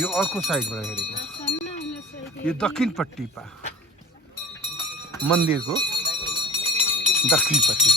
यो अर्को साइडबाट हेरेको यो दक्षिणपट्टि मन्दिरको दक्षिणपट्टि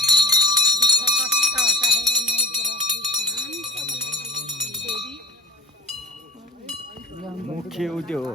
मुख्य त्यो हो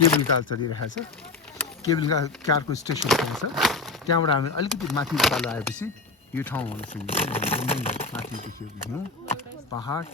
केबल कार चलिरहेछ केबल कारको स्टेसन छ त्यहाँबाट हामी अलिकति माथि उकालो आएपछि यो ठाउँ हुन सकिन्छ माथि देखेको हिउँ पहाड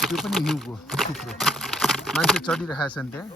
त्यो पनि हिउँको थुप्रो मान्छे चढिरहेछन् त्यहाँ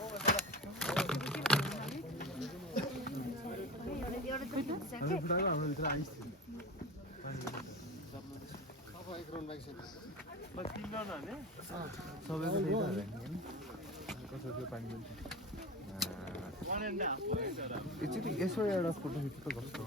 यसो एउटा फोटो खिच्नु कस्तो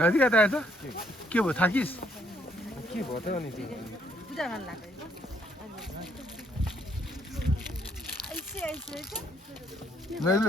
राधिका त आएछ के भयो थाकिस् के भयो त अनि त्यो पूजा गर्न लाग्यो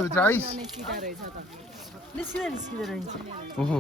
भित्र आइस निस्किँदो रहन्छ ओहो